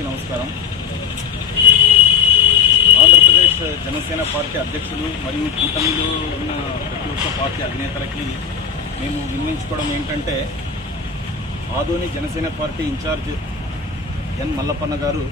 అందరికీ నమస్కారం. ఆంధ్రప్రదేశ్ జనసేన పార్టీ అధ్యక్షులు మరియు కూటమిలో ఉన్న ప్రతి ఒక్క పార్టీ అధినేతలకి మేము విన్నవించుకోవడం ఏంటంటే, ఆదోని జనసేన పార్టీ ఇన్ఛార్జ్ ఎన్ మల్లప్పన్న గారు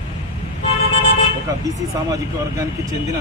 ఒక బీసీ సామాజిక వర్గానికి చెందిన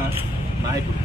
నాయకుడు.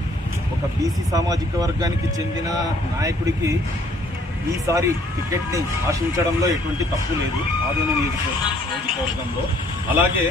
ఒక బీసీ సామాజిక వర్గానికి చెందిన నాయకుడికి ఈసారి టికెట్ని ఆశించడంలో ఎటువంటి తప్పు లేదు ఆదోని నియోజకవర్గంలో. అలాగే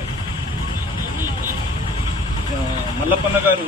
మల్లప్పన్న గారు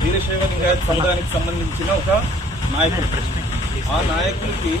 వీరశైవ లింగాయత్ సముదాయానికి సంబంధించిన ఒక నాయకుడు. ఆ నాయకుడికి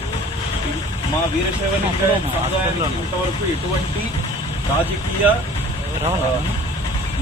మా వీరశైవ లింగాయత్ సముదాయంలో ఇంతవరకు ఎటువంటి రాజకీయ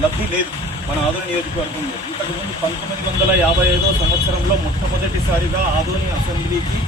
లబ్ధి లేదు మన ఆదోని నియోజకవర్గంలో. ఇంతకుముందు 1955 సంవత్సరంలో మొట్టమొదటిసారిగా ఆదోని అసెంబ్లీకి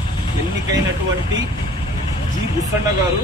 ఎన్నికైనటువంటి జి బుస్సన్న గారు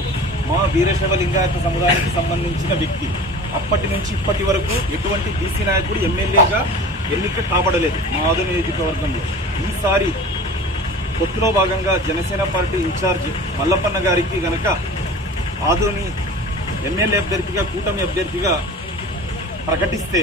మా వీరశైవ లింగాయత సముదాయానికి సంబంధించిన వ్యక్తి. అప్పటి నుంచి ఇప్పటి వరకు ఎటువంటి బీసీ నాయకుడు ఎమ్మెల్యేగా ఎన్నిక కాబడలేదు మా ఆదోని నియోజకవర్గంలో. ఈసారి పొత్తులో భాగంగా జనసేన పార్టీ ఇన్ఛార్జ్ మల్లప్పన్న గారికి గనక ఆదోని ఎమ్మెల్యే అభ్యర్థిగా, కూటమి అభ్యర్థిగా ప్రకటిస్తే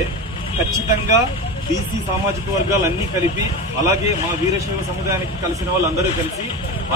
ఖచ్చితంగా బీసీ సామాజిక వర్గాలన్నీ కలిపి, అలాగే మా వీరశైవ సముదాయానికి కలిసిన వాళ్ళందరూ కలిసి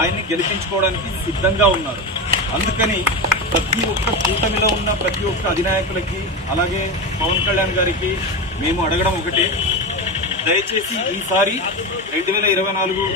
ఆయన్ని గెలిపించుకోవడానికి సిద్ధంగా ఉన్నారు. అందుకని ప్రతి ఒక్క కూటమిలో ఉన్న ప్రతి ఒక్క అధినాయకులకి, అలాగే పవన్ కళ్యాణ్ గారికి మేము అడగడం ఒకటే, దయచేసి ఈసారి 2024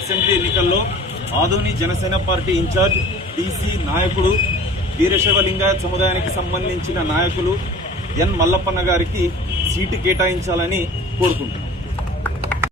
అసెంబ్లీ ఎన్నికల్లో Adoni Janasena party incharge BC నాయకుడు, వీరశైవ లింగాయత్ సముదాయానికి సంబంధించిన నాయకులు ఎన్ మల్లప్పన్న గారికి సీటు కేటాయించాలని కోరుకుంటున్నాను.